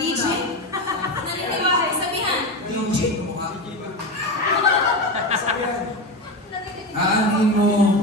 DJ? Naniniwala, sabihan. DJ? Aanin mo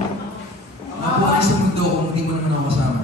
mabuhay sa mundo kung hindi mo naman ako kasama.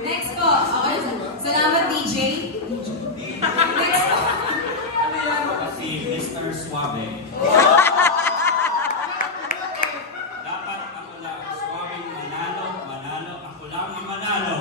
Next po. Okay. Salamat, DJ. Next po. Si Mr. Suave. Dapat ako lang. Suave manalo, manalo. Ako lang ang manalo.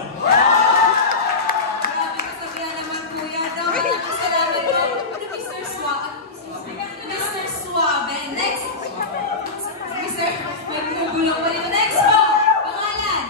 Grabe kasabihan naman po yan. Salamat po. Mr. Suave. Mr. Suave. Next. Mr. Magpugulong pa rin. Next po. Pangalan.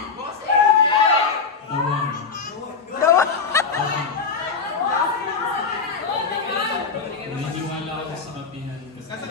Naniniwala ako sa kapihan kasi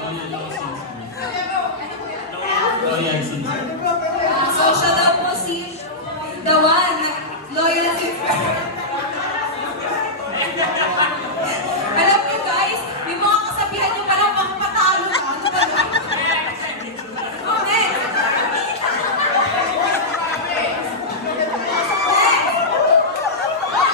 loyal ako sa loyal sincere. So, siya daw po si the one, loyal at sincere. Alam niyo guys, may mga kasabihan niyo pala pang patalo ka. Ano ba yun? Oh, next!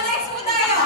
Next po tayo!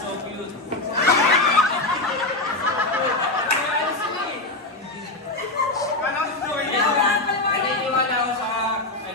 So cute.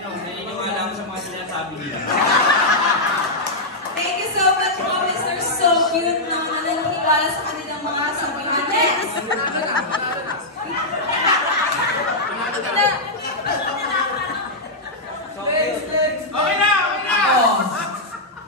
Naniniwala ako sa mga sinasabi nila. Thank you so much po, Mr. So Cute, na naniniwala sa kanilang mga sabihan. Next! Okay na!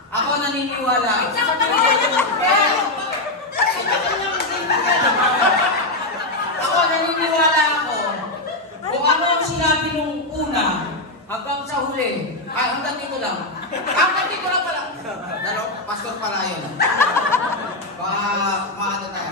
Ako naniniwala. Ako naniniwala ako. Kung ano ang sinabi nung una, hanggang sa huli, hanggang dito lang. Hanggang dito lang pala. Pastor pala yun. Maano tayo.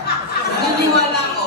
Naniniwala ako.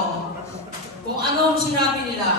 Kung ano ang sinabi nila,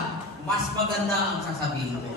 mas maganda ang sasabihin ko.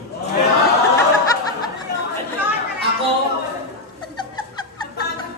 Ako,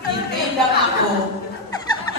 hindi lang ako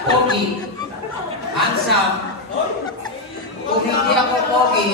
pogi, handsome. Kung hindi ako pogi,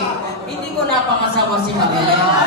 hindi ko napangasawa si Magdalena.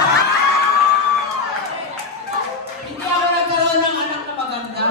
Hindi ako nagkaroon ng anak na maganda.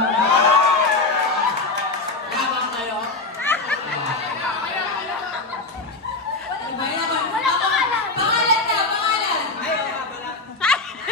Lamang tayo. Pangalan na, pangalan!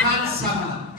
Handsome.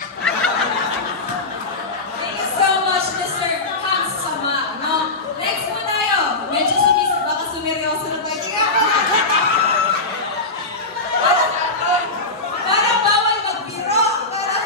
Thank you so much, Mr. Hansama. No? Next po tayo. Medyo baka sumeryoso na tayo. Parang bawal magbiro. Parang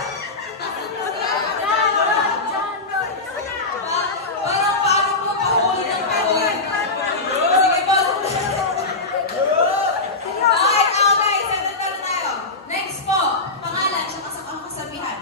po pahuli ng pahuli. Sige po. Okay. Settle na tayo. Next po. Pangalan, tsaka sa kasabihan.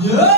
Yeah!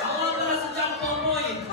Ako nga pala sa Jack Popoy.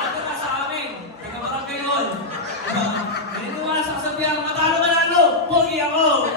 Ano ka sa amin? Taga-barangay yun. Naniniwala sa kasabihan, matalo ka lalo. Pogi ako.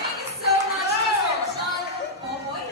Thank you so much, Mr. Sean Popoy.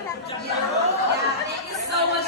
Yeah, thank you so much.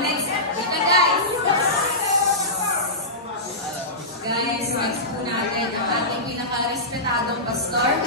Next, guys. Guys, next po natin ang ating pinaka-respetadong pastor.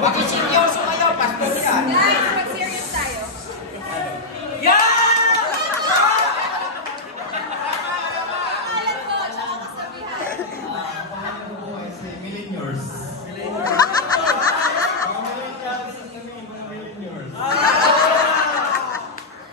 Bakit seryoso kayo? Pastor yan. Guys, mag-serious tayo. Pangalan ko, tsaka kasabihan.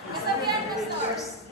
Kasabihan, pastors.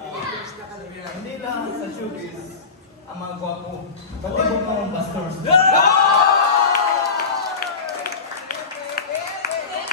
Hindi lang sa showbiz ang mga gwapo. Pati mo mga pastors. Thank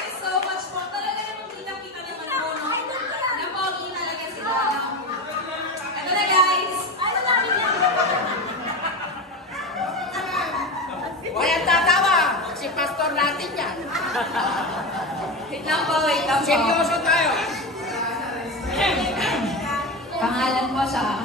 you so much po. Talaga namang kita-kita naman po, no? Na pogi talaga sila. Ito na, guys. Huwag yan tatawa. Si pastor natin yan. Wait lang po, wait lang po. Seryoso tayo. Pangalan po siya.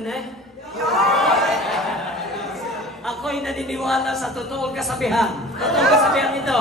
ganun eh? Ako'y naniniwala sa totoong kasabihan. Totoong kasabihan ito.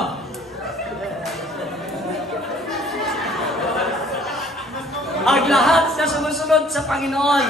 Ang lahat na sumusunod sa Panginoon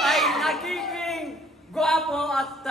ay nagiging gwapo at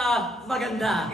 maganda.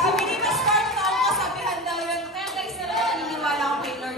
Sabi ni Pastor, ang kasabihan daw yun. Kaya guys, talaga naniniwala ako kay Lord.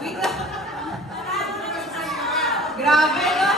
Wait lang. Grabe, no?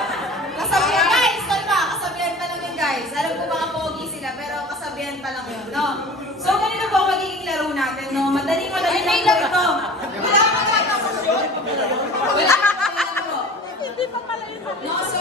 Kasabihan, guys! Tolma, kasabihan pa lang yun, guys. Alam ko mga pogi sila, pero kasabihan pa lang yun, no? So, ganito po ang magiging laro natin, no? Madaling lang po ito. Wala pa po. No, so,